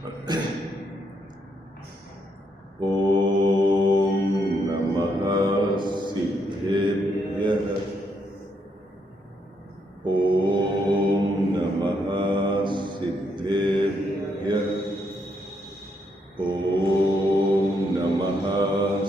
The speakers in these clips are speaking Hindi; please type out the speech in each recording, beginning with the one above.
ओम नमः सिद्धेभ्यः। ओम नमः सिद्धेभ्यः। ओम नमः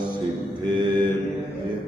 सिद्धेभ्यः।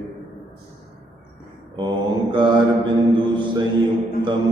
ओंकार बिंदु संयुक्तम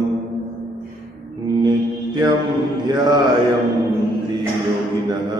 नित्यं ध्यायन्ति योगिनः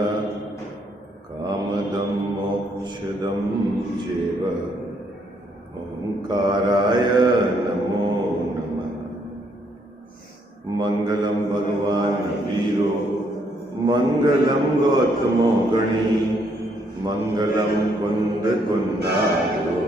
कामदं मोक्षदं चैव। ओंकाराय नमो नमः। मंगलम भगवान वीरो मंगलम गौतमो गणी मंगलम कुंद कुंदारो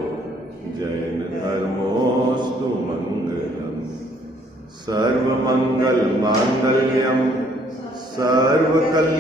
जैन धर्मोस्तु मंगलम। सर्वमंगल मांगल्यम सर्वकल्याणकारकम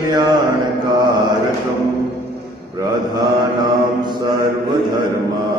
प्रधानां सर्वधर्माणां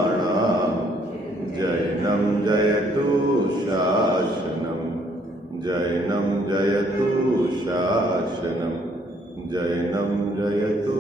जैनं जयतु शासनं। जैनं जयतु शासनं। जैनं जयतु।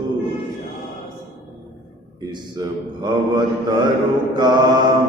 इस भवतरु का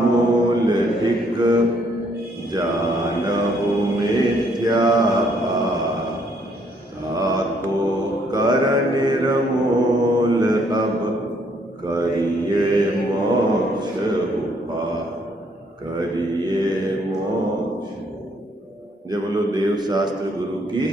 मूल एक जानहु मिथ्या ताको कर निर्मूल अब करिए मोक्ष उपाय। करिए मोक्ष। जय बोलो देव शास्त्र गुरु की।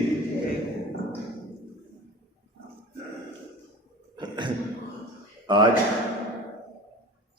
आज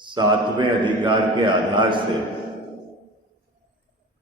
7वें अधिकार के आधार से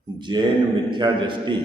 जैन मिथ्या दृष्टि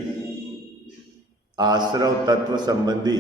आश्रव तत्व संबंधी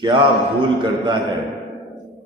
क्या भूल करता है,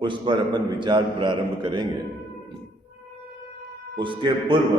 उस पर अपन विचार प्रारंभ करेंगे। उसके पूर्व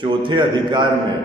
चौथे अधिकार में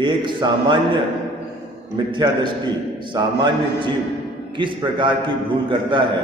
एक सामान्य मिथ्या दृष्टि, सामान्य जीव किस प्रकार की भूल करता है,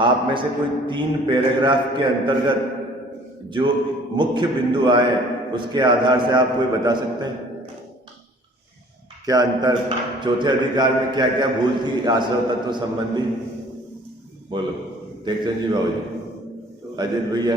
आप में से कोई 3 पैराग्राफ के अंतर्गत जो मुख्य बिंदु आए उसके आधार से आप कोई बता सकते हैं? क्या अंतर चौथे अधिकार में क्या क्या भूल थी आश्रव तत्व संबंधी? बोलो। टेकचंद जी, बाबू जी, अजित भैया,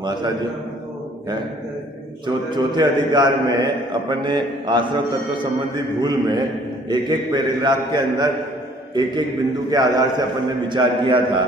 मासा जी हैं। चौथे अधिकार में अपन ने आश्रव तत्व संबंधी भूल में एक एक पैराग्राफ के अंदर एक एक बिंदु के आधार से अपन ने विचार किया था।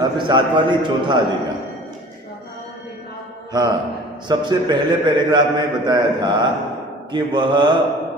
अभी 7वां नहीं, चौथा अधिकार। हाँ, सबसे पहले पैराग्राफ में बताया था कि वह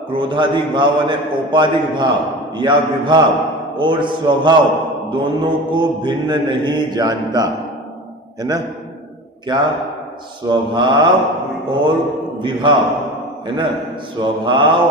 क्रोधाधिक भाव यानी औपाधिक भाव या विभाव और स्वभाव दोनों को भिन्न नहीं जानता है ना। क्या? स्वभाव और विभाव है ना। स्वभाव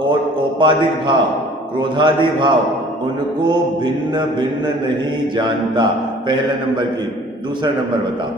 और औपाधिक भाव, क्रोधादि भाव, उनको भिन्न भिन्न नहीं जानता। पहले नंबर की। दूसरा नंबर बताओ।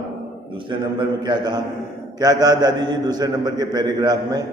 दूसरे नंबर में क्या कहा? क्या कहा दादी जी दूसरे नंबर के पैराग्राफ में?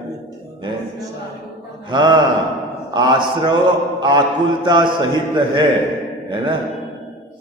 हाँ, आश्रव आकुलता सहित है ना,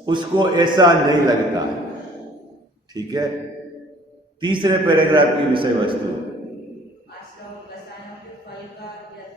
उसको ऐसा नहीं लगता। ठीक है। तीसरे पैराग्राफ की विषय वस्तु,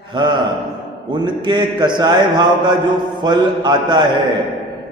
हाँ, उनके कसाय भाव का जो फल आता है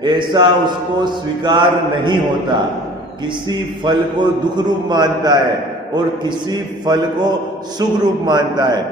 ऐसा उसको स्वीकार नहीं होता। किसी फल को दुख रूप मानता है और किसी फल को सुख रूप मानता है,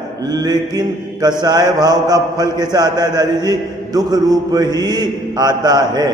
लेकिन कसाय भाव का फल कैसा आता है दादी जी? दुख रूप ही आता है।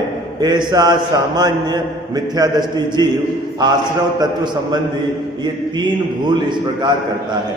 ऐसा सामान्य मिथ्या दृष्टि जीव आश्रव तत्व संबंधी ये 3 भूल इस प्रकार करता है।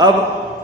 अब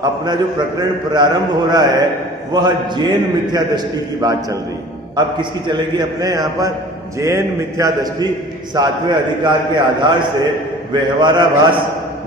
अपना जो प्रकरण प्रारंभ हो रहा है वह जैन मिथ्या दृष्टि की बात चल रही है। अब किसकी चलेगी अपने यहाँ पर? जैन मिथ्या दृष्टि 7वें अधिकार के आधार से व्यवहाराभास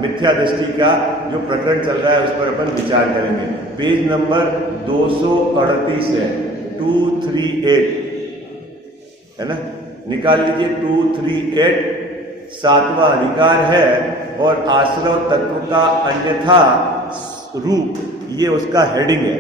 मिथ्या दृष्टि का जो प्रकरण चल रहा है उस पर अपन विचार करेंगे। पेज नंबर 238 है, 238 है ना। निकाल लीजिए 238, 7वां अधिकार है और आश्रव तत्व का अन्यथा रूप, ये उसका हेडिंग है।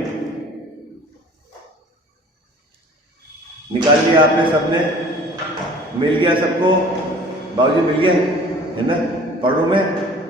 निकाल लिया आपने सबने? मिल गया सबको? बाबूजी मिल गया है ना? पढ़ो में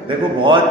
देखो, बहुत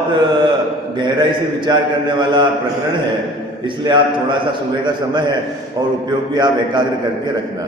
गहराई से विचार करने वाला प्रकरण है। इसलिए आप थोड़ा सा सुबह का समय है और उपयोग भी आप एकाग्र करके रखना।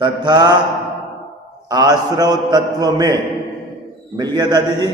तथा आश्रव तत्व में, मिल गया दादी जी,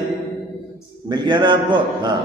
मिल गया ना आपको? हाँ,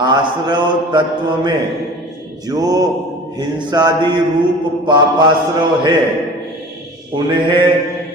आश्रव तत्व में जो हिंसादि रूप पापाश्रव है उन्हें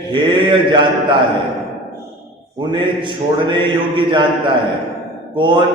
हेय जानता है, उन्हें छोड़ने योग्य जानता है। कौन?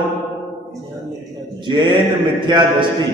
जैन मिथ्या दृष्टि,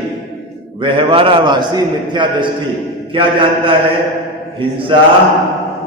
व्यवहाराभासी मिथ्या दृष्टि क्या जानता है? हिंसा,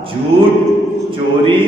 झूठ, चोरी,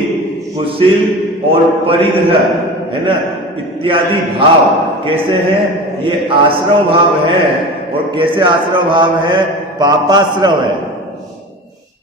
कुशील और परिग्रह, है ना, इत्यादि भाव कैसे हैं? ये आश्रव भाव है। और कैसे आश्रव भाव है? पापाश्रव है।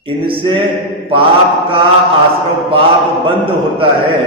इनसे पाप का आश्रव, पाप बंद होता है,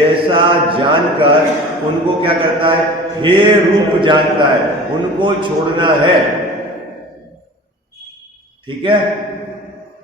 ऐसा जानकर उनको क्या करता है? हे रूप जानता है, उनको छोड़ना है। ठीक है,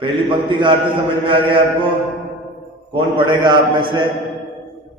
पहली पंक्ति का अर्थ समझ में आ गया आपको? कौन पढ़ेगा आप में से?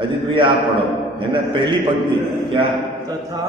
अजीत भैया आप पढ़ो, है ना, पहली पंक्ति क्या? तथा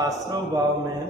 आश्रव भाव में,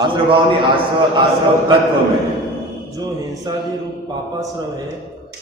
आश्रव भाव नहीं, आश्रव तत्व में जो हिंसादि रूप पापाश्रव है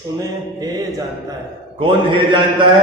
उन्हें हे जानता है। कौन हे जानता है?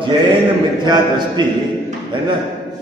जैन मिथ्या दृष्टि, है ना,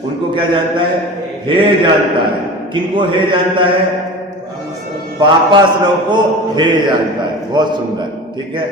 उनको क्या जानता है? हे जानता है। किनको हे जानता है? पापाश्रव को हे जानता है। बहुत सुंदर, ठीक है।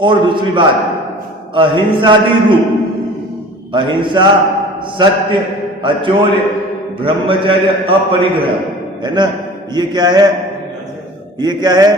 और दूसरी बात, अहिंसादि रूप, अहिंसा, सत्य, अचौर्य, ब्रह्मचर्य, अपरिग्रह, है ना, ये क्या है? ये क्या है?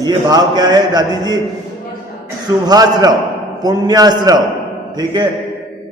ये भाव क्या है दादी जी? शुभाश्रव, पुण्याश्रव, ठीक है,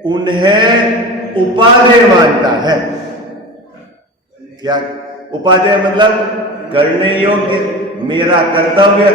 उन्हें उपादेय मानता है। क्या उपादेय मतलब? करने योग्य, मेरा कर्तव्य,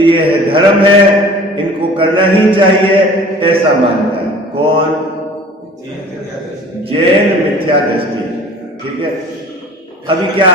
ये धर्म है, इनको करना ही चाहिए, ऐसा मानता है। कौन? जैन मिथ्या दृष्टि, ठीक है। अभी क्या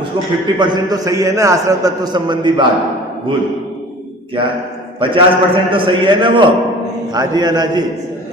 उसको 50% तो सही है ना आश्रव तत्व संबंधी बात, भूल क्या 50% तो सही है ना वो? हाँ जी, अना जी,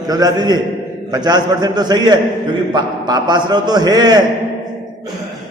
क्यों दादी जी? 50% तो सही है, क्योंकि पापाश्रव तो है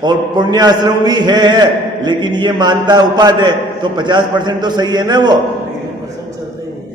और पुण्याश्रव भी है, लेकिन ये मानता उपादेय, तो 50% तो सही है ना वो?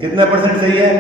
कितने परसेंट सही है?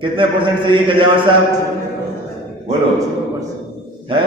कितने परसेंट सही है गजावर साहब? बोलो, है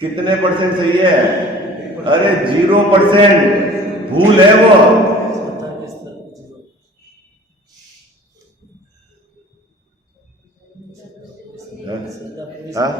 कितने परसेंट सही है? अरे 0% भूल है वो। हाँ?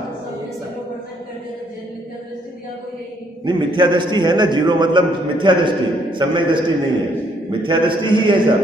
नहीं, मिथ्या दृष्टि है ना, 0 मतलब मिथ्या दृष्टि, सम्यक दृष्टि नहीं है, मिथ्या दृष्टि ही है सब।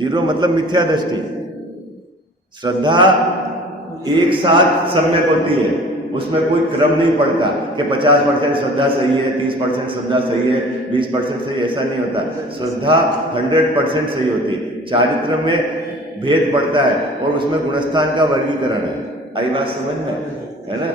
0 मतलब मिथ्या दृष्टि। श्रद्धा एक साथ सम्यक होती है, उसमें कोई क्रम नहीं पड़ता कि 50% श्रद्धा सही है, 30% श्रद्धा सही है, 20% सही, ऐसा नहीं होता। श्रद्धा 100% सही होती है। चारित्र में भेद पड़ता है और उसमें गुणस्थान का वर्गीकरण है। आई बात समझ में, है ना?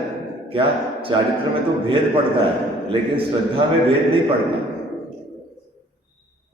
क्या चारित्र में तो भेद पड़ता है, लेकिन श्रद्धा में भेद नहीं पड़ता।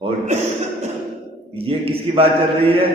और ये किसकी बात चल रही है?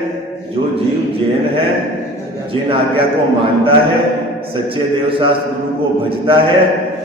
जो जीव जैन है, जिन आज्ञा को मानता है, सच्चे देव शास्त्र गुरु को भजता है,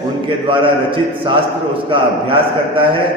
उनके द्वारा रचित शास्त्र उसका अभ्यास करता है,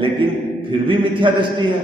लेकिन फिर भी मिथ्या दृष्टि है।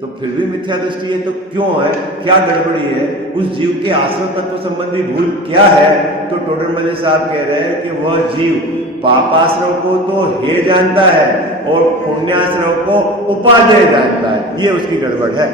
तो फिर भी मिथ्या दृष्टि है तो क्यों है? क्या गड़बड़ी है? उस जीव के आश्रव तत्व संबंधी भूल क्या है? तो टोडरमल साहब कह रहे हैं कि वह जीव पापाश्रव को तो हे जानता है और पुण्याश्रव को उपादेय जानता है। ये उसकी गड़बड़ है।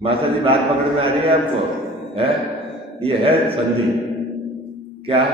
माता जी बात पकड़ में आ रही है आपको? है ये है संधि। क्या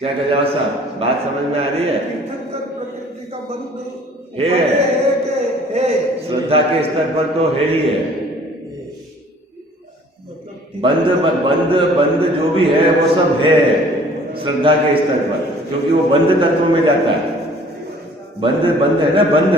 क्या गजावा साहब, बात समझ में आ रही है? श्रद्धा के स्तर पर तो है ही है। बंद बंद बंद जो भी है वो सब है श्रद्धा के स्तर पर, क्योंकि वो बंद तत्व में जाता है। बंद बंद है ना, बंद,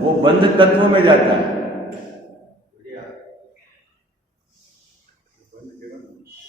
वो बंद तत्व में जाता है।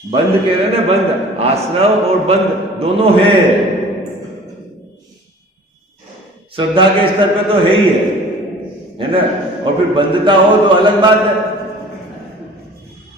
बंद कह रहे ना, बंद, आश्रव और बंद दोनों है। श्रद्धा के स्तर पे तो है ही है ना? और फिर बंधता हो तो अलग बात है,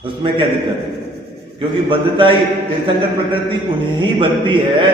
उसमें क्या दिक्कत है? क्योंकि बंधता ही तीर्थंकर प्रकृति उन्हें ही बनती है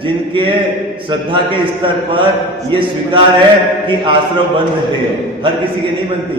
जिनके श्रद्धा के स्तर पर ये स्वीकार है कि आश्रव बंध है। हर किसी के नहीं बनती।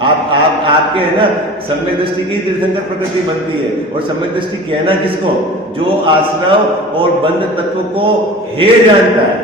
आपके है ना सम्यक दृष्टि की तीर्थंकर प्रकृति बनती है। और सम्यक दृष्टि कहना किसको? जो आश्रव और बंध तत्व को हे जानता है।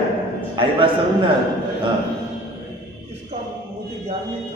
आई बात समझना? हाँ, इसका मुझे ज्ञान नहीं था।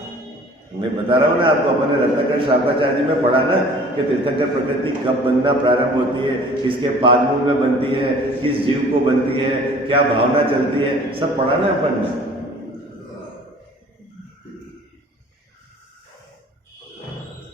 मैं बता रहा हूँ ना आपको, अपने रत्नाकर शाकाचार्य जी में पढ़ा ना कि तीर्थंकर प्रकृति कब बनना प्रारंभ होती है, किसके पादमूल में बनती है, किस जीव को बनती है, क्या भावना चलती है, सब पढ़ा ना अपन ने।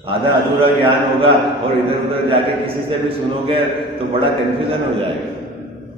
आधा अधूरा ज्ञान होगा और इधर उधर जाके किसी से भी सुनोगे तो बड़ा कंफ्यूजन हो जाएगा।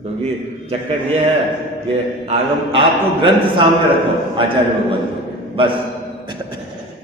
क्योंकि चक्कर ये है कि आगम आपको ग्रंथ सामने रखो आचार्य भगवान के, बस।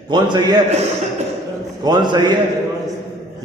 कौन सही है, कौन सही है?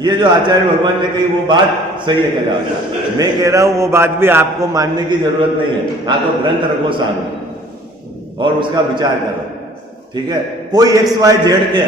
ये जो आचार्य भगवान ने कही वो बात सही है, कह रहा मैं कह रहा हूं वो बात भी आपको मानने की जरूरत नहीं है। आपको ग्रंथ रखो सामने और उसका विचार करो, ठीक है? कोई XYZ के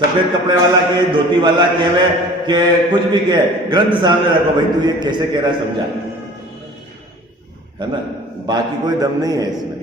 सफेद कपड़े वाला के, धोती वाला के कुछ भी के, ग्रंथ सामने रखो, भाई तू ये कैसे कह रहा समझा, है ना? बाकी कोई दम नहीं है इसमें।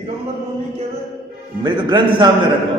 मेरे को ग्रंथ सामने रखो।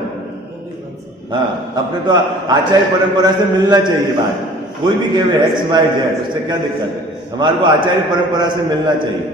हाँ, अपने तो आचार्य परंपरा से मिलना चाहिए बात। कोई भी कहे XYZ, उससे क्या दिक्कत है? हमारे को आचार्य परंपरा से मिलना चाहिए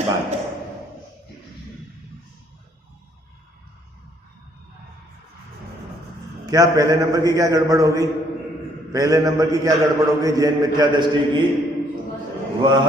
बात। क्या पहले नंबर की क्या गड़बड़ होगी? पहले नंबर की क्या गड़बड़ होगी जैन मिथ्या दृष्टि की? वह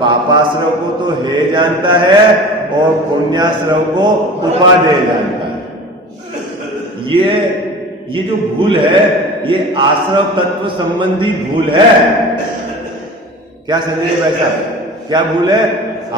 पापाश्रव को तो हे जानता है और पुण्याश्रव को उपादेय जानता है। ये जो भूल है ये आश्रव तत्व संबंधी भूल है। क्या समझिए भाई साहब, क्या भूल है?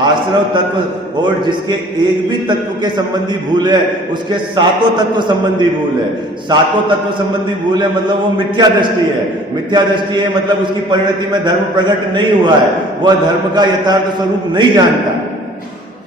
आश्रव तत्व। और जिसके एक भी तत्व के संबंधी भूल है उसके सातों तत्व संबंधी भूल है। सातों तत्व संबंधी भूल है मतलब वो मिथ्या दृष्टि है। मिथ्या दृष्टि है मतलब उसकी परिणति में धर्म प्रकट नहीं हुआ है, वह धर्म का यथार्थ स्वरूप नहीं जानता।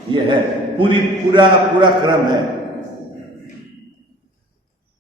यह है पूरा क्रम है।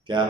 क्या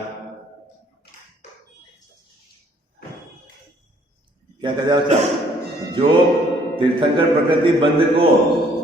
क्या कह जाओ साहब? जो तीर्थंकर प्रकृति बंध को,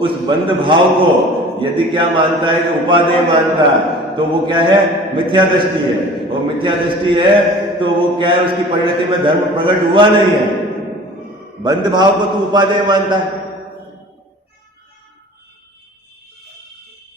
उस बंध भाव को यदि क्या मानता है कि उपादेय मानता है तो वो क्या है? मिथ्या दृष्टि है। और मिथ्या दृष्टि है तो वो क्या है? उसकी परिणति में धर्म प्रकट हुआ नहीं है। बंध भाव को तू उपादेय मानता है।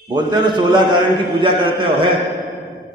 बोलते हो ना 16 कारण की पूजा करते हो, है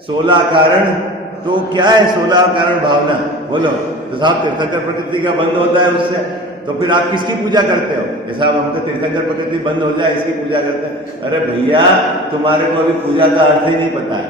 16 कारण, तो क्या है 16 कारण भावना? बोलो तो साहब तीर्थंकर प्रकृति का बंद होता है उससे, तो फिर आप किसकी पूजा करते हो? कि साहब हम तो तीर्थंकर प्रकृति बंद हो जाए इसकी पूजा करते हैं। अरे भैया तुम्हारे को अभी पूजा का अर्थ ही नहीं पता है।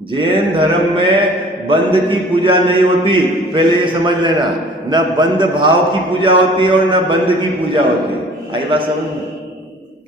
जैन धर्म में बंध की पूजा नहीं होती, पहले ये समझ लेना। न बंध भाव की पूजा होती है और न बंध की पूजा होती है। आई बात समझ?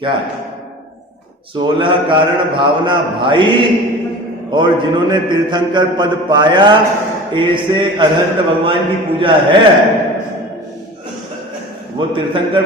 क्या 16 कारण भावना भाई, और जिन्होंने तीर्थंकर पद पाया ऐसे अरहंत भगवान की पूजा है। वो तीर्थंकर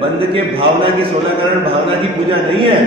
बंध के भावना की 16 कारण भावना की पूजा नहीं है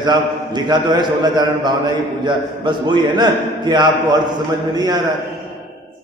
साहब। लिखा तो है 16 कारण भावना की पूजा, बस वही है ना कि आपको अर्थ समझ में नहीं आ रहा।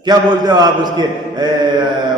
क्या बोलते हो आप उसके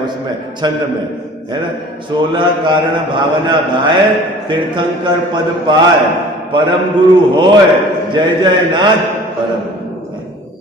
उसमें छंद में, है ना? 16 कारण भावना भाय, तीर्थंकर पद पाए, परम गुरु होय, जय जय नाथ परम गुरु।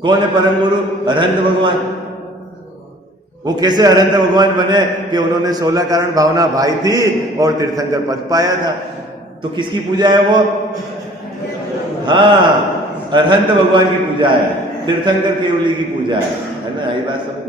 कौन है परम गुरु? अरहंत भगवान। वो कैसे अरहंत भगवान बने? कि उन्होंने 16 कारण भावना भाई थी और तीर्थंकर पद पाया था। तो किसकी पूजा है वो? हाँ, अरहंत भगवान की पूजा है, तीर्थंकर केवली की पूजा है ना? आई बात समझ?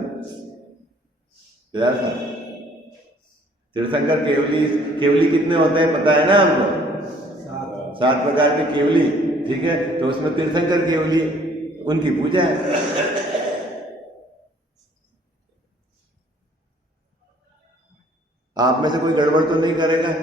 तीर्थंकर केवली कितने होते हैं पता है ना आपको? 7 प्रकार के केवली, ठीक है? तो उसमें तीर्थंकर केवली उनकी पूजा है। आप में से कोई गड़बड़ तो नहीं करेगा?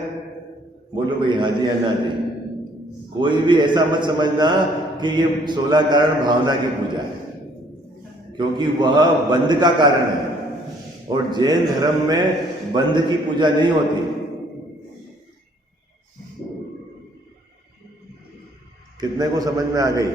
बोलो भाई हाँ जी या ना जी। कोई भी ऐसा मत समझना कि ये 16 कारण भावना की पूजा है, क्योंकि वह बंध का कारण है। और जैन धर्म में बंध की पूजा नहीं होती। कितने को समझ में आ गई?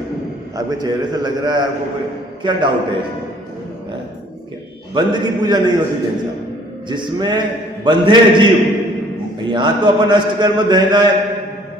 आपके चेहरे से लग रहा है आपको कोई क्या डाउट है? बंध की पूजा नहीं होती जैन साहब, जिसमें बंधे जीव। यहां तो अपन अष्टकर्म दहना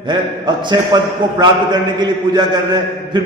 है, अक्षय पद को प्राप्त करने के लिए पूजा कर रहे हैं, फिर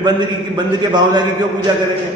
बंध के भावना की क्यों पूजा करेंगे?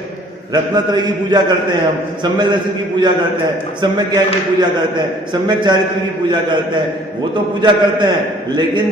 रत्नत्रय की पूजा करते हैं हम, सम्यक दर्शन की पूजा करते हैं, सम्यक ज्ञान की पूजा करते हैं, सम्यक चारित्र की पूजा करते हैं, वो तो पूजा करते हैं, लेकिन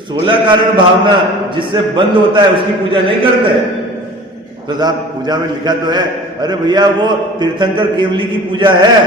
16 कारण भावना जिससे बंद होता है उसकी पूजा नहीं करते हैं। तो साहब पूजा में लिखा तो है, अरे भैया वो तीर्थंकर केवली की पूजा है,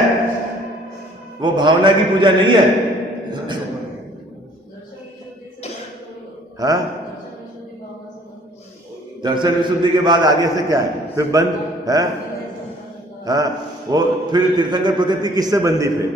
वो भावना की पूजा नहीं है। हाँ, दर्शन विशुद्धि के बाद आगे से क्या है? फिर बंद है। हाँ, वो फिर तीर्थंकर प्रकृति किससे बंदी? फिर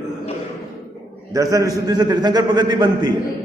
दर्शन विशुद्धि से तीर्थंकर प्रकृति बनती है।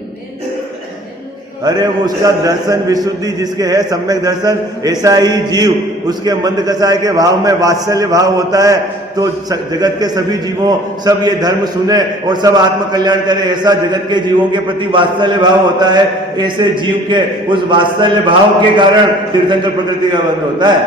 अरे वो उसका दर्शन विशुद्धि जिसके है, सम्यक दर्शन, ऐसा ही जीव उसके मंद कसाय के भाव में वात्सल्य भाव होता है, तो जगत के सभी जीवों, सब ये धर्म सुने और सब आत्म कल्याण करे, ऐसा जगत के जीवों के प्रति वात्सल्य भाव होता है। ऐसे जीव के उस वात्सल्य भाव के कारण तीर्थंकर प्रकृति का बंध होता है।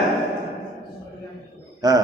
हाँ,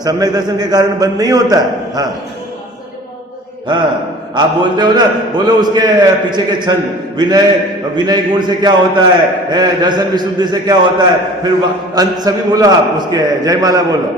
सम्यक दर्शन के कारण बंद नहीं होता है। हाँ, आप बोलते हो ना, बोलो उसके पीछे के छंद, विनय गुण से क्या होता है, दर्शन विशुद्धि से क्या होता है, फिर सभी बोलो, आप उसके जयमाला बोलो।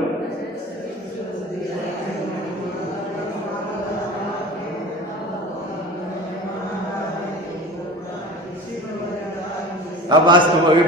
अब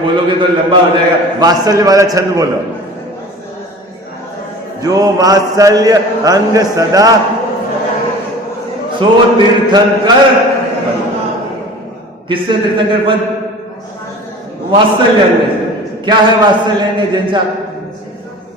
बोलोगे तो लंबा हो जाएगा। वात्सल्य वाला छंद बोलो। जो वात्सल्य अंग सदा सो तीर्थंकर। किससे तीर्थंकर पद? वात्सल्य अंग से। क्या है वात्सल्य अंग? जैसा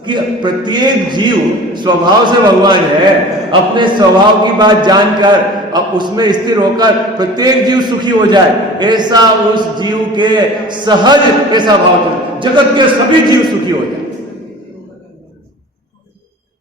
कि प्रत्येक जीव स्वभाव से भगवान है, अपने स्वभाव की बात जानकर अब उसमें स्थिर होकर प्रत्येक जीव सुखी हो जाए, ऐसा उस जीव के सहज ऐसा भाव, जगत के सभी जीव सुखी हो जाए,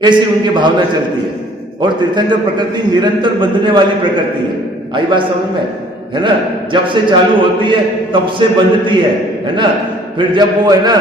ऐसी उनकी भावना चलती है। और तीर्थंकर प्रकृति निरंतर बंधने वाली प्रकृति है। आई बात समझ में? है ना? जब से चालू होती है तब से बंधती है ना? फिर जब वो है ना,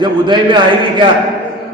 जब उदय में आएगी क्या,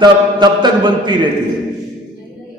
तब तक बनती रहती है।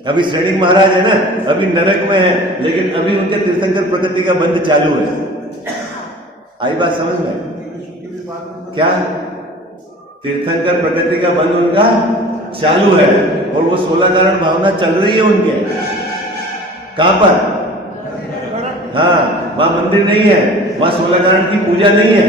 अभी श्रेणी महाराज है ना, अभी नरक में है, लेकिन अभी उनके तीर्थंकर प्रकृति का बंध चालू है। आई बात समझ में? क्या तीर्थंकर प्रकृति का बंध उनका चालू है, और वो 16 कारण भावना चल रही है उनके। कहां पर? हाँ, वहां मंदिर नहीं है, वहां 16 कारण की पूजा नहीं है।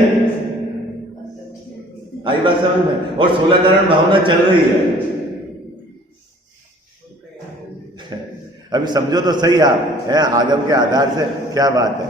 आई बात समझ में? और 16 कारण भावना चल रही है। अभी समझो तो सही आप है, आगम के आधार से क्या बात है?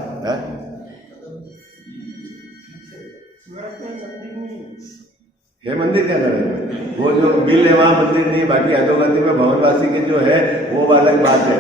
है मंदिर क्या करेंगे? वो जो बिल है वहां मंदिर नहीं, बाकी अधोगति में भवनवासी के जो है वो अलग बात है।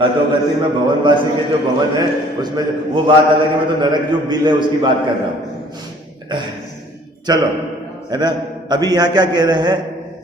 अधोगति में भवनवासी के जो भवन है उसमें वो बात अलग है। मैं तो नरक जो बिल है उसकी बात कर रहा हूं। चलो, है ना? अभी यहां क्या कह रहे हैं?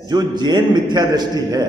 जो जैन मिथ्या दृष्टि है,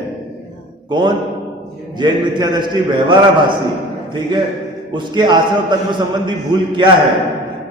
कौन जैन मिथ्या दृष्टि? व्यवहाराभासी, ठीक है? उसके आश्रम तत्व संबंधी भूल क्या है?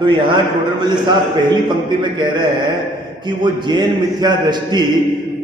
तो यहां टोडरमल साहब पहली पंक्ति में कह रहे हैं कि वो जैन मिथ्या दृष्टि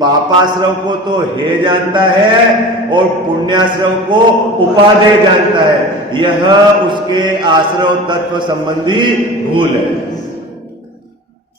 पापाश्रव को तो हे जानता है और पुण्याश्रव को उपादेय जानता है। यह उसके आश्रव तत्व संबंधी भूल है।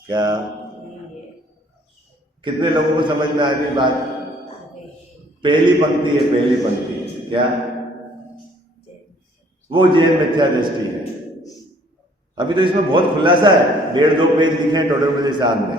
क्या कितने लोगों को समझ में आ रही बात? पहली पंक्ति है, पहली पंक्ति क्या? वो जैन मिथ्या दृष्टि है। अभी तो इसमें बहुत खुलासा है, 1.5-2 पेज लिखे हैं टोडरमल साहब ने।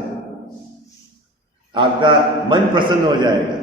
आपका मन प्रसन्न हो जाएगा।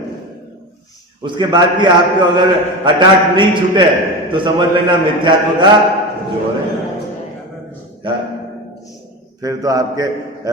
उसके बाद भी आपको अगर अटाट नहीं छूटे तो समझ लेना मिथ्यात्व का जोर है। फिर तो आपके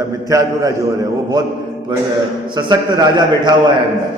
मिथ्यात्व का जोर है। वो बहुत सशक्त राजा बैठा हुआ है अंदर।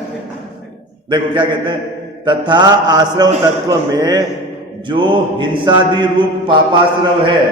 देखो क्या कहते हैं? तथा आश्रव तत्व में जो हिंसादि रूप पापाश्रव है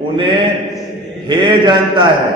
उन्हें हे जानता है,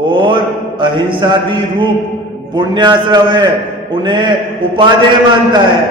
और अहिंसादि रूप पुण्याश्रव है उन्हें उपादेय मानता है।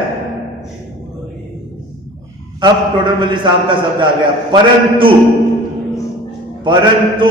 अब टोडरमल साहब का शब्द आ गया, परंतु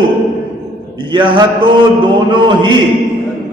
यह तो दोनों ही,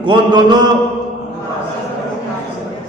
कौन दोनों?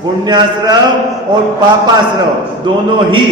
पुण्याश्रव और पापाश्रव दोनों ही,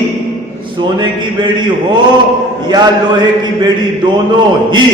सोने की बेड़ी हो या लोहे की बेड़ी, दोनों ही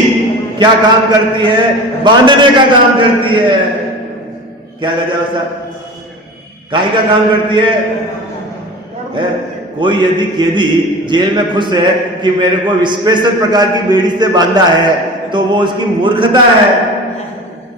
क्या काम करती है? बांधने का काम करती है। क्या गजा साहब, काहे का काम करती है? कोई यदि कैदी जेल में खुश है कि मेरे को स्पेशल प्रकार की बेड़ी से बांधा है, तो वो उसकी मूर्खता है।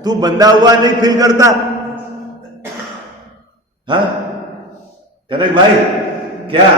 तू बंधा हुआ नहीं फील करता? हाँ कनक भाई, क्या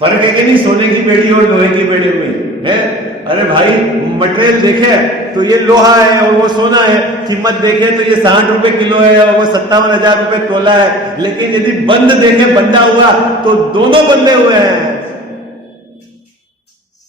फर्क है कि नहीं सोने की बेड़ी और लोहे की बेड़ी में? है? अरे भाई, मटेरियल देखे तो ये लोहा है और वो सोना है, कीमत देखे तो ये 60 रुपए किलो है और वो 57,000 रुपए तोला है, लेकिन यदि बंद देखे, बंधा हुआ, तो दोनों बंधे हुए हैं।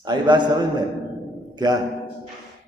आई बात समझ में? क्या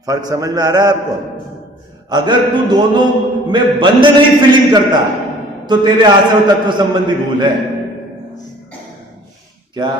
फर्क समझ में आ रहा है आपको? अगर तू दोनों में बंद नहीं फीलिंग करता तो तेरे आश्रव तत्व संबंधी भूल है। क्या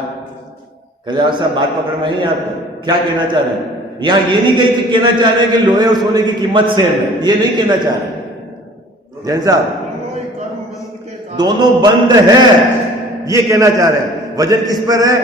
कल्याण साहब बात पकड़ में ही? आपको क्या कहना चाह रहे हैं? यहां ये नहीं कहना चाह रहे कि लोहे और सोने की कीमत सेम है, ये नहीं कहना चाह रहे जैन साहब। दोनों बंद है ये कहना चाह रहे हैं। वजन किस पर है?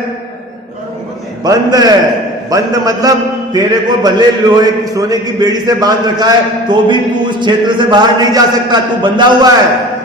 बंद है। बंद मतलब तेरे को भले लोहे की सोने की बेड़ी से बांध रखा है तो भी तू उस क्षेत्र से बाहर नहीं जा सकता, तू बंधा हुआ है।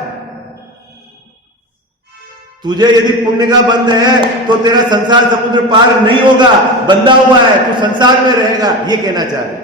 तुझे यदि पुण्य का बंध है तो तेरा संसार समुद्र पार नहीं होगा, बंधा हुआ है, तू संसार में रहेगा, ये कहना चाह रहे।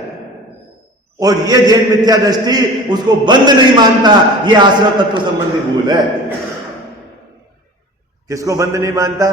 और ये जैन मिथ्या दृष्टि उसको बंद नहीं मानता, ये आश्रव तत्व संबंधी भूल है। किसको बंद नहीं मानता?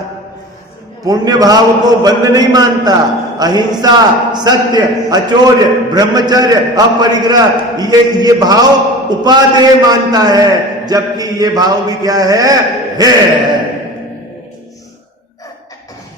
पुण्य भाव को बंद नहीं मानता। अहिंसा, सत्य, अचौर्य, ब्रह्मचर्य, अपरिग्रह, ये भाव उपादेय मानता है, जबकि ये भाव भी क्या है?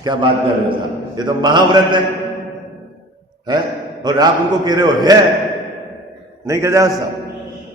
क्या बात कर रहे हो साहब? ये तो महाव्रत है? और आप उनको कह रहे हो है? नहीं कह जाओ साहब,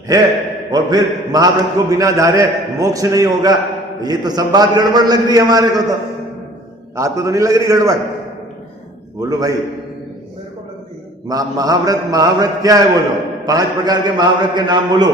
है। और फिर महाव्रत को बिना धारे मोक्ष नहीं होगा। ये तो सब बात गड़बड़ लग रही है हमारे को। तो आपको तो नहीं लग रही गड़बड़? बोलो भाई। महाव्रत क्या है? बोलो 5 प्रकार के महाव्रत के नाम बोलो।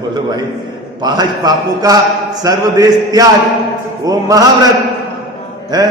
बोलो भाई। 5 पापों का सर्वदेश त्याग, वो महाव्रत है।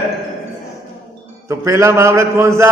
तो पहला महाव्रत कौन सा?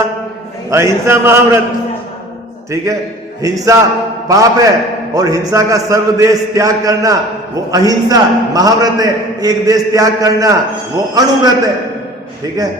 अहिंसा महाव्रत। ठीक है, हिंसा पाप है और हिंसा का सर्वदेश त्याग करना वो अहिंसा महाव्रत है। एक देश त्याग करना वो अणुव्रत है। ठीक है।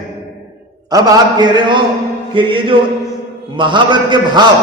अब आप कह रहे हो कि ये जो महाव्रत के भाव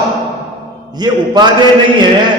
ये उपादेय नहीं है,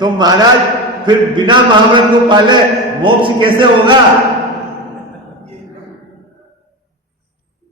तो महाराज फिर बिना महाव्रत को पाले मोक्ष कैसे होगा?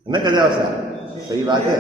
न कह साहब, सही बात है।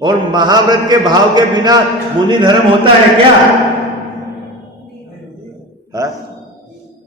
और महाव्रत के भाव के बिना मुनि धर्म होता है क्या?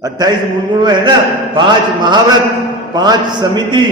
28 मुनि है ना, 5 महाव्रत, 5 समिति,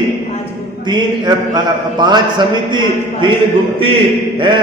5 समिति, 3 गुप्ती है,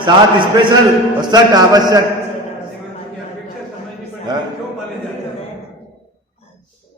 7 स्पेशल और 7 आवश्यक।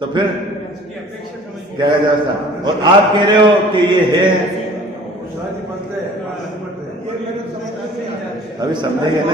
तो फिर क्या कह जाता? और आप कह रहे हो कि ये है। अभी समझेंगे ना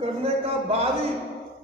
करने का बाद ही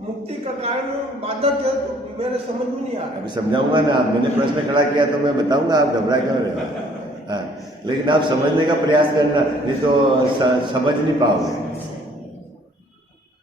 मुक्ति का कारण बाधक है, तो मेरे समझ में नहीं आ रहा। अभी समझाऊंगा ना। मैंने प्रश्न खड़ा किया तो मैं बताऊंगा, आप घबरा क्यों रहे? हाँ, लेकिन आप समझने का प्रयास करना, नहीं तो समझ नहीं पाओगे।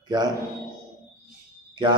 क्या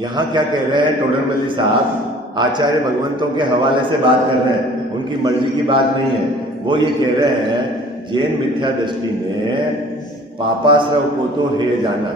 यहाँ क्या कह रहे हैं टोडरमल्ली साहब? आचार्य भगवंतों के हवाले से बात कर रहे हैं, उनकी मर्जी की बात नहीं है। वो ये कह रहे हैं जैन मिथ्या दृष्टि में पापाश्रव को तो हे जाना,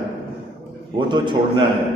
वो तो छोड़ना है,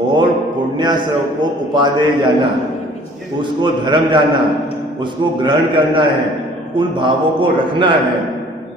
और पुण्याश्रव को उपादेय जाना, उसको धर्म जाना, उसको ग्रहण करना है, उन भावों को रखना है,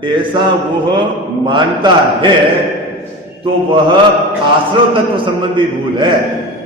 ऐसा वह मानता है, तो वह आश्रव तत्व संबंधी भूल है।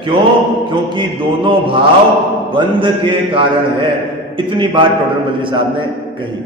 क्यों? क्योंकि दोनों भाव बंध के कारण है। इतनी बात टोडरमल्ली साहब ने कही।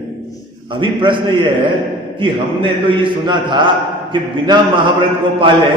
अभी प्रश्न यह है कि हमने तो ये सुना था कि बिना महाव्रत को पाले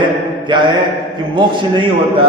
क्या है कि मोक्ष नहीं होता,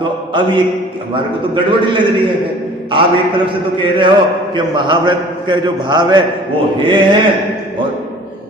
तो अब ये हमारे को तो गड़बड़ी लग रही है। आप एक तरफ से तो कह रहे हो कि महाव्रत का जो भाव है वो हे है, और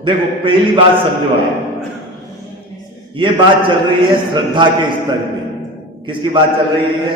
देखो पहली बात समझो आप, ये बात चल रही है श्रद्धा के स्तर पे। किसकी बात चल रही है?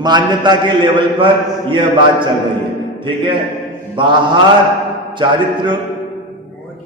मान्यता के लेवल पर यह बात चल रही है, ठीक है। बाहर चारित्र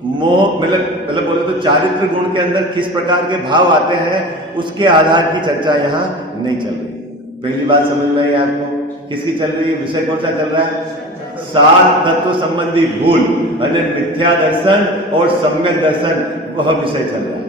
मोह, मतलब बोले तो चारित्र गुण के अंदर किस प्रकार के भाव आते हैं उसके आधार की चर्चा यहाँ नहीं चल रही। पहली बात समझ में आई आपको? किसकी चल रही है? विषय कौन सा चल रहा है? सात तत्व संबंधी भूल, अने मिथ्या दर्शन और सम्यक दर्शन, वह विषय चल रहा है।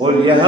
और यह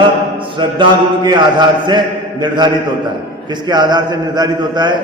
श्रद्धा गुण के आधार से निर्धारित होता है। किसके आधार से निर्धारित होता है?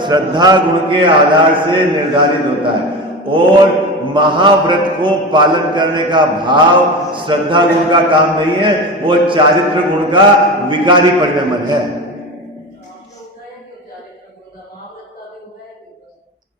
श्रद्धा गुण के आधार से निर्धारित होता है। और महाव्रत को पालन करने का भाव श्रद्धा गुण का काम नहीं है, वो चारित्र गुण का विकारी परिणमन है।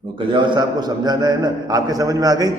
वो कजावत साहब को समझाना है ना, आपके समझ में आ गई?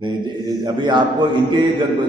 नहीं, अभी आपको इनके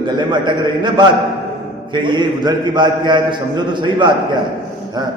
गले में अटक रही ना बात कि ये उधर की बात क्या है, तो समझो तो सही बात क्या है। हाँ,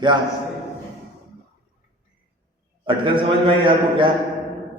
क्या अटकन समझ में आई आपको? क्या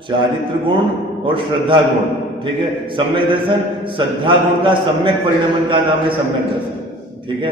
चारित्र गुण और श्रद्धा गुण, ठीक है। सम्यक दर्शन, श्रद्धा गुण का सम्यक परिणमन का नाम है सम्यक दर्शन, ठीक है।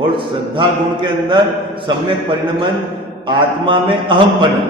और श्रद्धा गुण के अंदर सम्यक परिणमन आत्मा में अहमपना,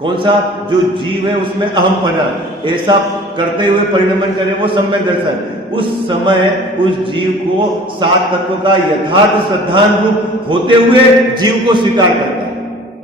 कौन सा? जो जीव है उसमें अहमपना, ऐसा करते हुए परिणमन करे वो सम्यक दर्शन। उस समय उस जीव को सात तत्वों का यथार्थ श्रद्धानुरूप होते हुए जीव को स्वीकार करता है।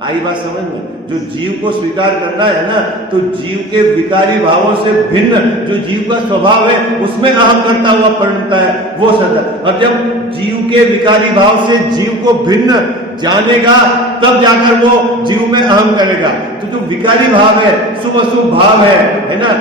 आई बात समझ में? जो जीव को स्वीकार करना है ना, तो जीव के विकारी भावों से भिन्न जो जीव का स्वभाव है उसमें अहम करता हुआ परिणमता है वो श्रद्धा। अब जब जीव के विकारी भाव से जीव को भिन्न जानेगा तब जाकर वो जीव में अहम करेगा। तो जो विकारी भाव है, शुभ अशुभ भाव है ना,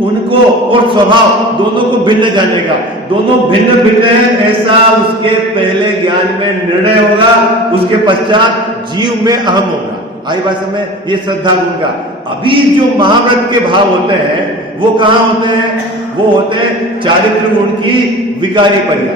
उनको और स्वभाव दोनों को भिन्न जानेगा। दोनों भिन्न भिन्न है ऐसा उसके पहले ज्ञान में निर्णय होगा, उसके पश्चात जीव में अहम होगा। आई बात में? ये श्रद्धा गुण का। अभी जो महाव्रत के भाव होते हैं वो कहां होते हैं? वो होते हैं चारित्र गुण की विकारी पर्याय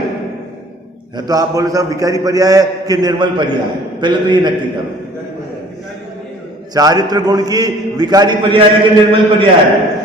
है। तो आप बोले साहब विकारी पर्याय है कि निर्मल पर्याय है? पहले तो ये नक्की करो, चारित्र गुण की विकारी पर्याय है कि निर्मल पर्याय है?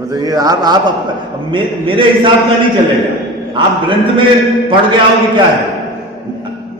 तो ये आप मेरे हिसाब का नहीं चलेगा। आप ग्रंथ में पढ़ के आओगे क्या है,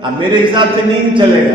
अब मेरे हिसाब से नहीं चलेगा।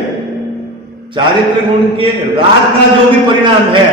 चारित्र गुण के राग का जो भी परिणाम है,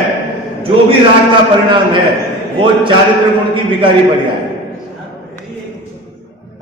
जो भी राग का परिणाम है वो चारित्र गुण की विकारी पर्याय है।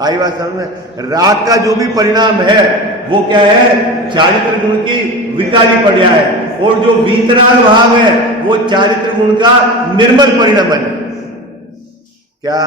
आई बात समझ में? राग का जो भी परिणाम है वो क्या है? चारित्र गुण की विकारी पर्याय है। और जो वीतराग भाव है वो चारित्र गुण का निर्मल परिणमन है। क्या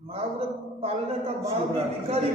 महाव्रत पालने का भाव विकारी?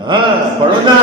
हाँ, पढ़ो ना।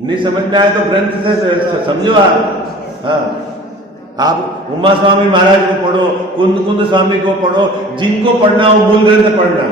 नहीं समझ में आए तो ग्रंथ से समझो आप। हाँ, आप उमा स्वामी महाराज को पढ़ो, कुंद कुंद स्वामी को पढ़ो, जिनको पढ़ना हो मूल ग्रंथ पढ़ना।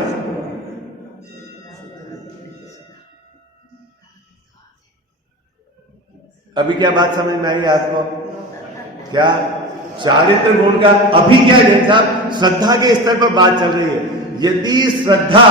अभी क्या बात समझ में आई आपको? क्या चारित्र गुण का अभी क्या है साहब? श्रद्धा के स्तर पर बात चल रही है। यदि श्रद्धा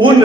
उन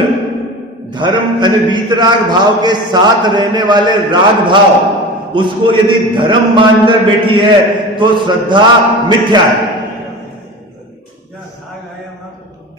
धर्म यानी वीतराग भाव के साथ रहने वाले राग भाव उसको यदि धर्म मानकर बैठी है तो श्रद्धा मिथ्या है।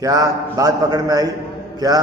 क्या बात पकड़ में आई? क्या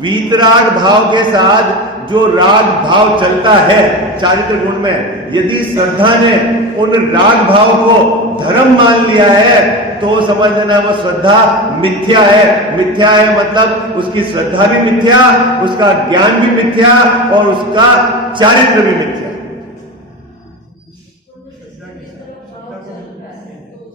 वीतराग भाव के साथ जो राग भाव चलता है चारित्र गुण में, यदि श्रद्धा ने उन राग भाव को धर्म मान लिया है तो समझ लेना वो श्रद्धा मिथ्या है। मिथ्या है मतलब उसकी श्रद्धा भी मिथ्या, उसका ज्ञान भी मिथ्या और उसका चारित्र भी मिथ्या।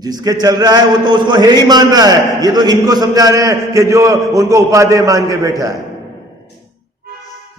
जिसके चल रहा है वो तो उसको है ही मान रहा है। ये तो इनको समझा रहे हैं कि जो उनको उपादेय मान के बैठा है।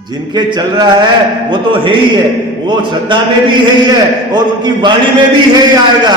जिनके चल रहा है वो तो है ही है, वो श्रद्धा में भी है ही है और उनकी वाणी में भी है ही आएगा।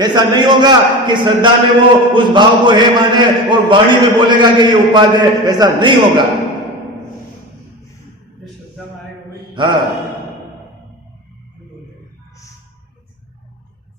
ऐसा नहीं होगा कि श्रद्धा में वो उस भाव को है माने और वाणी में बोलेगा कि ये उपादेय, ऐसा नहीं होगा। हाँ,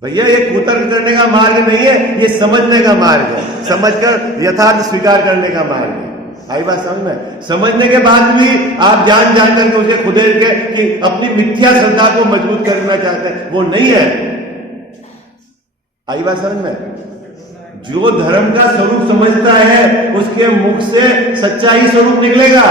भैया ये कुतर्क करने का मार्ग नहीं है, ये समझने का मार्ग है, समझकर यथार्थ स्वीकार करने का मार्ग है। आई बात समझ में? समझने के बाद भी आप जान करके उसे खुदेर के कि अपनी मिथ्या श्रद्धा को मजबूत करना चाहते हैं, वो नहीं है। आई बात समझ में? जो धर्म का स्वरूप समझता है उसके मुख से सच्चा ही स्वरूप निकलेगा।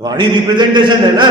वाणी रिप्रेजेंटेशन है ना।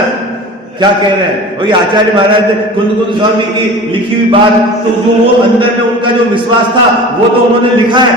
क्या कह रहे हैं वही आचार्य महाराज ने कुंद स्वामी की लिखी हुई बात, तो जो वो अंदर में उनका जो विश्वास था वो तो उन्होंने लिखा है।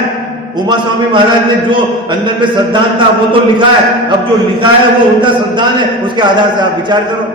उमा स्वामी महाराज ने जो अंदर में श्रद्धान था वो तो लिखा है। अब जो लिखा है वो उनका श्रद्धान है, उसके आधार से आप विचार करो,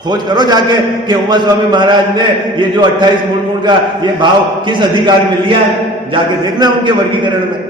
खोज करो जाके कि उमा स्वामी महाराज ने ये जो 28 मूल गुण का ये भाव किस अधिकार में लिया है, जाके देखना उनके वर्गीकरण में।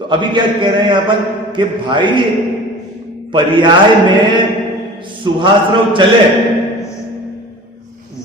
तो अभी क्या कह रहे हैं यहां पर कि भाई पर्याय में शुभाश्रव चले,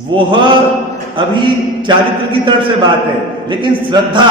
वह अभी चारित्र की तरफ से बात है, लेकिन श्रद्धा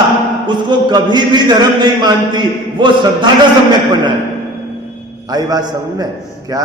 उसको कभी भी धर्म नहीं मानती, वो श्रद्धा का सम्यक बना है। आई बात समझ में? क्या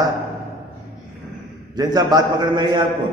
जैन साहब बात पकड़ में आई आपको?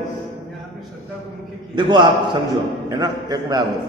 देखो आप समझो, है ना, एक मैं आपको,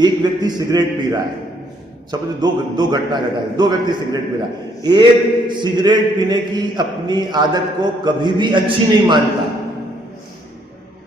एक व्यक्ति सिगरेट पी रहा है, समझो दो घटना घटा है, दो व्यक्ति सिगरेट पी रहा है। एक सिगरेट पीने की अपनी आदत को कभी भी अच्छी नहीं मानता,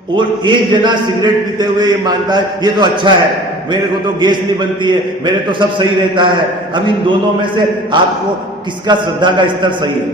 और एक जना सिगरेट पीते हुए ये मानता है ये तो अच्छा है, मेरे को तो गैस नहीं बनती है, मेरे तो सब सही रहता है। अब इन दोनों में से आपको किसका श्रद्धा का स्तर सही है?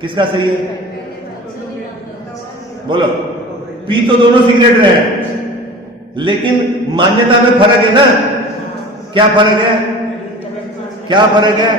किसका सही है? बोलो। पी तो दोनों सिगरेट रहे हैं, लेकिन मान्यता में फर्क है ना। क्या फर्क है? क्या फर्क है?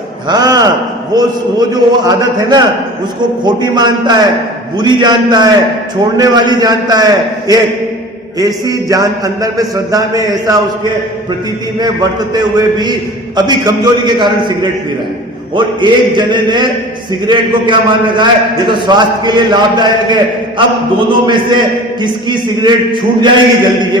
हाँ, वो जो आदत है ना उसको खोटी मानता है, बुरी जानता है, छोड़ने वाली जानता है। एक ऐसी जान अंदर में श्रद्धा में ऐसा उसके प्रतीति में वर्तते हुए भी अभी कमजोरी के कारण सिगरेट पी रहा है, और एक जने ने सिगरेट को क्या मान रखा है, ये तो स्वास्थ्य के लिए लाभदायक है। अब दोनों में से किसकी सिगरेट छूट जाएगी जल्दी ये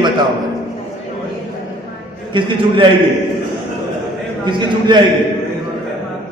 बताओ मैं? किसकी छूट जाएगी? किसकी छूट जाएगी?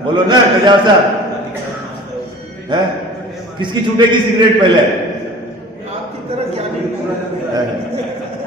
बोलो ना कजाव साहब, है किसकी छूटेगी सिगरेट पहले? आपकी तरह क्या नहीं?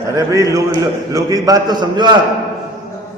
अरे भाई लौकिक बात तो समझो आप,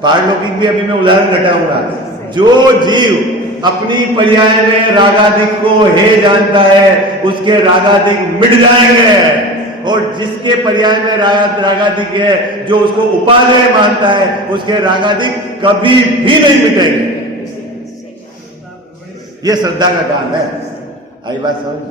पारलौकिक भी अभी मैं उदाहरण घटाऊंगा। जो जीव अपनी पर्याय में रागादिक को हे जानता है उसके रागादिक मिट जाएंगे, और जिसके पर्याय में रागादिक है जो उसको उपादेय मानता है उसके रागादिक कभी भी नहीं मिटेंगे। ये श्रद्धा का काम है। आई बात समझ?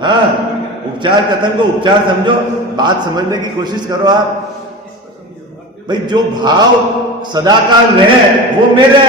हाँ, उपचार कथन को उपचार समझो, बात समझने की कोशिश करो आप। भाई जो भाव सदाकाल रहे वो मेरे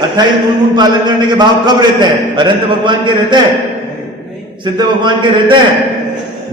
28 गुण पालन करने के भाव कब रहते हैं? अनंत भगवान के रहते हैं? सिद्ध भगवान के रहते हैं?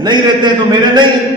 नहीं रहते तो मेरे नहीं।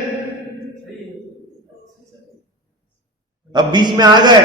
अब बीच में आ गए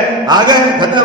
खत्म।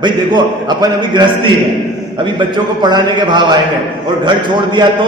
भाई देखो अपन अभी गृहस्थी है, अभी बच्चों को पढ़ाने के भाव आएंगे, और घर छोड़ दिया तो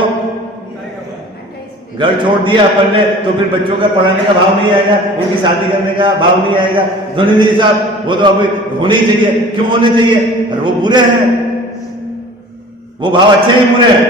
घर छोड़ दिया अपन ने तो फिर बच्चों का पढ़ाने का भाव नहीं आएगा, उनकी शादी करने का भाव नहीं आएगा। धोनी साहब वो तो अभी होने ही चाहिए। क्यों होने चाहिए? अरे वो बुरे हैं, वो भाव अच्छे हैं बुरे हैं?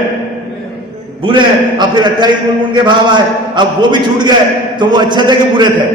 बुरे हैं। अब फिर 28 गुण के भाव आए, अब वो भी छूट गए, तो वो अच्छे थे कि बुरे थे?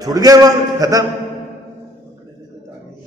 छूट गए, वो खत्म।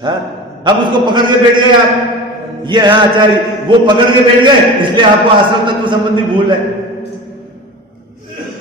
हाँ, अब उसको पकड़ के बैठ गए आप, ये है आचार्य, वो पकड़ के बैठ गए इसलिए आपको आश्रम तत्व संबंधी भूल है।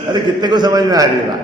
अरे कितने को समझ में आ रही है बात?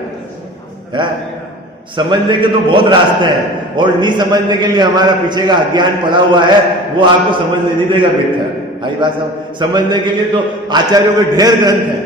समझने के तो बहुत रास्ते हैं, और नहीं समझने के लिए हमारा पीछे का अज्ञान पड़ा हुआ है, वो आपको समझने नहीं देगा बेहतर। आई बात समझने के लिए तो आचार्यों के ढेर ग्रंथ है,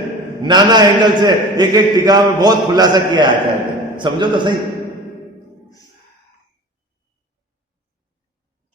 नाना एंगल से एक एक टीका में बहुत खुलासा किया है आचार्य ने। समझो तो सही।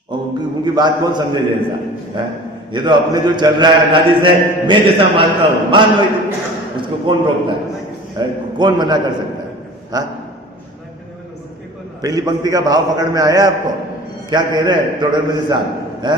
और उनकी बात कौन समझे जैसा है? ये तो अपने जो चल रहा है अनादि से मैं जैसा मानता हूं मान लो, उसको कौन रोकता है? कौन मना कर सकता है? हाँ, पहली पंक्ति का भाव पकड़ में आया आपको? क्या कह रहे हैं टोडरमल साहब है?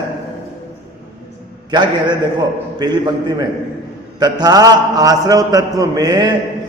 क्या कह रहे हैं? देखो पहली पंक्ति में, तथा आश्रव तत्व में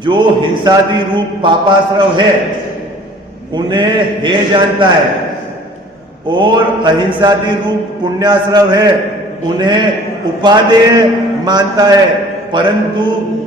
जो हिंसादि रूप पापाश्रव है उन्हें हे जानता है, और अहिंसादि रूप पुण्याश्रव है उन्हें उपादेय मानता है। परंतु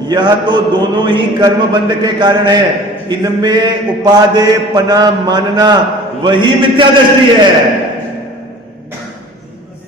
यह तो दोनों ही कर्म बंध के कारण है। इनमें उपादेय पना मानना वही मिथ्या दृष्टि है।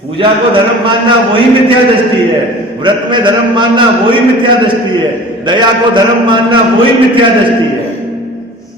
पूजा को धर्म मानना वही मिथ्या दृष्टि है। व्रत में धर्म मानना वही मिथ्या दृष्टि है। दया को धर्म मानना वही मिथ्या दृष्टि है।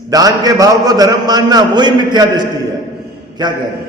दान के भाव को धर्म मानना वही मिथ्या दृष्टि है। क्या कह रहे हैं?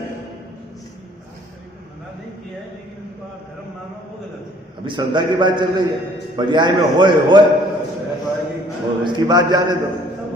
अभी श्रद्धा की बात चल रही है, पर्याय में होए और उसकी बात जाने दो।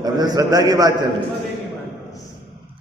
अभी तो श्रद्धा की बात चल रही है।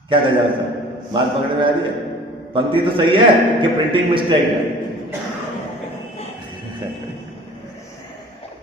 क्या कहा जाए सर? बात पकड़ में आ रही है? पंक्ति तो सही है कि प्रिंटिंग मिस्टेक है।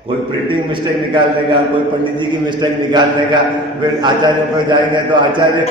कोई प्रिंटिंग मिस्टेक निकाल देगा, कोई पंडित जी की मिस्टेक निकाल देगा, फिर आचार्य पर जाएंगे तो आचार्य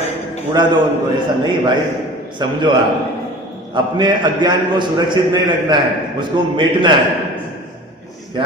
उड़ा दो उनको। ऐसा नहीं भाई, समझो आप अपने अज्ञान को सुरक्षित नहीं रखना है, उसको मेटना है। क्या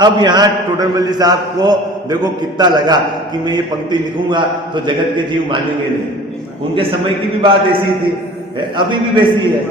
अब यहां टोडरमल जी साहब को देखो कितना लगा कि मैं ये पंक्ति लिखूंगा तो जगत के जीव मानेंगे नहीं। उनके समय की भी बात ऐसी थी, अभी भी वैसी है।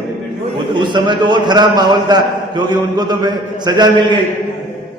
उस समय तो और खराब माहौल था, क्योंकि उनको तो सजा मिल गई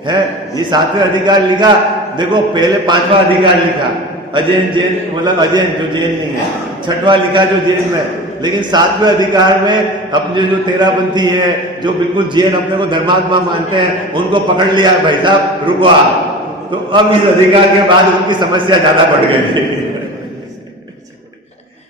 है। ये 7वें अधिकार लिखा, देखो पहले 5वां अधिकार लिखा, अजैन जैन, मतलब अजैन जो जैन नहीं है, 6वां लिखा जो जैन में, लेकिन 7वें अधिकार में अपने जो तेरापंथी है, जो बिल्कुल जैन अपने को धर्मात्मा मानते हैं, उनको पकड़ लिया। भाई साहब रुको आप। तो अब इस अधिकार के बाद उनकी समस्या ज्यादा बढ़ गई थी।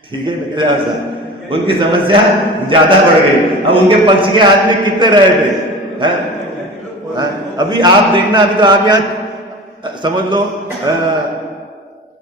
ठीक है ना, उनकी समस्या ज्यादा बढ़ गई। अब उनके पक्ष के आदमी कितने रहे थे? अभी आप देखना, अभी तो आप यहाँ समझ लो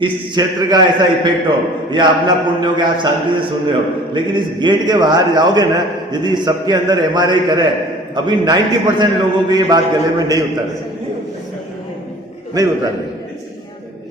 इस क्षेत्र का ऐसा इफेक्ट हो या अपना पुण्य हो कि आप शांति से सुन रहे हो, लेकिन इस गेट के बाहर जाओगे ना, यदि सबके अंदर MRI करे, अभी 90% लोगों की ये बात गले में नहीं उतर रही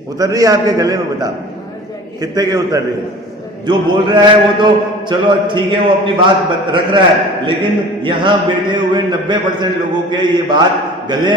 उतर रही है आपके गले में। बताओ कितने के उतर रही है? जो बोल रहा है वो तो चलो ठीक है, वो अपनी बात रख रहा है, लेकिन यहाँ बैठे हुए 90% लोगों के ये बात गले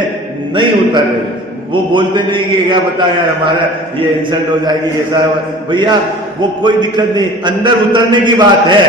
नहीं उतर रही। वो बोलते नहीं कि क्या बता यार हमारा ये इंसल्ट हो जाएगी, ऐसा भैया वो कोई दिक्कत नहीं, अंदर उतरने की बात है।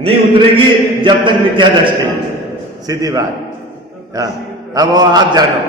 नहीं उतरेगी जब तक मिथ्या दृष्टि, सीधी बात। हाँ, अब वो आप जानो,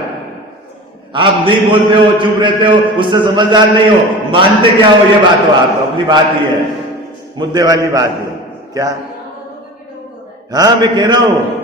आप नहीं बोलते हो, चुप रहते हो, उससे समझदार नहीं हो, मानते क्या हो ये बात हो आप, तो अपनी बात ही है, मुद्दे वाली बात है। क्या? हाँ मैं कह रहा हूं,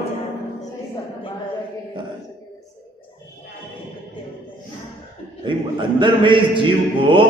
अंदर में इस जीव को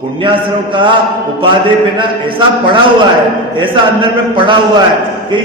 पुण्याश्रम का उपादेय पेना ऐसा पड़ा हुआ है, ऐसा अंदर में पड़ा हुआ है कि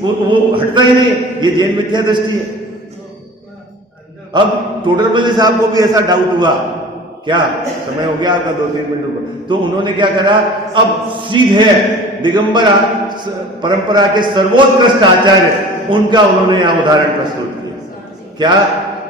वो हटता ही नहीं। ये जैन मिथ्या दृष्टि है। अब टोडरमल साहब को भी ऐसा डाउट हुआ, क्या समय हो गया आपका 2-3 मिनट पर, तो उन्होंने क्या करा, अब सीधे दिगंबर परंपरा के सर्वोत्कृष्ट आचार्य उनका उन्होंने यहां उदाहरण प्रस्तुत किया। क्या?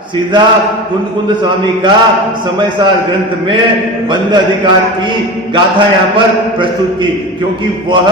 सीधा कुंद स्वामी का समयसार ग्रंथ में बंद अधिकार की गाथा यहां पर प्रस्तुत की, क्योंकि वह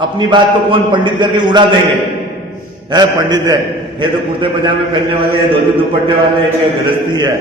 अपनी बात तो कौन पंडित करके उड़ा देंगे, है पंडित है तो कुर्ते पजामे पहनने वाले हैं, धोती दुपट्टे वाले हैं, गृहस्थी है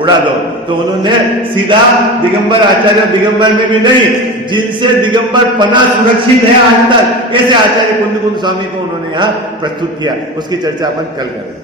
उड़ा दो। तो उन्होंने सीधा दिगंबर आचार्य, दिगंबर में भी नहीं, जिनसे दिगंबर पना सुरक्षित है आज तक, ऐसे आचार्य कुंद स्वामी को उन्होंने यहाँ प्रस्तुत किया। उसकी चर्चा अपन कल करें।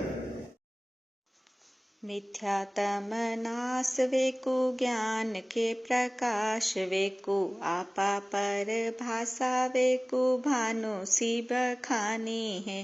मिथ्यातम नाश वेकु ज्ञान के प्रकाश वेकु आपा पर भाषा वेकु भानु सी बखानी है।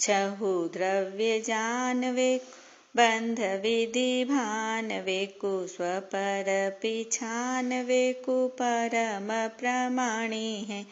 छहु द्रव्य जान वेकु बंध विधि भान वेकु स्वपर पिछान वेकु परम प्रमाणी है।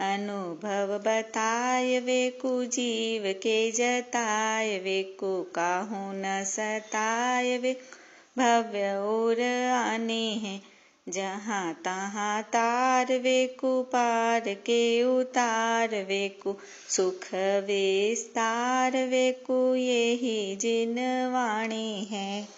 अनुभव बताय वेकु जीव के जताय वेकु काहू न सताय वेकु भव्य और आने हैं। जहाँ तहाँ तार वेकु पार के उतार वेकु सुख विस्तार वेकु यही जिन वाणी है।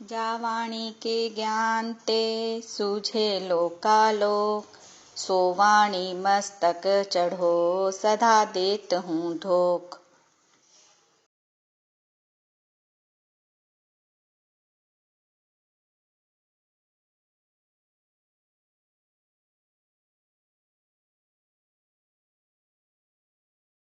जा वाणी के ज्ञान ते सूझे लोकालोक सोवाणी मस्तक चढ़ो सदा देत हूँ धोख।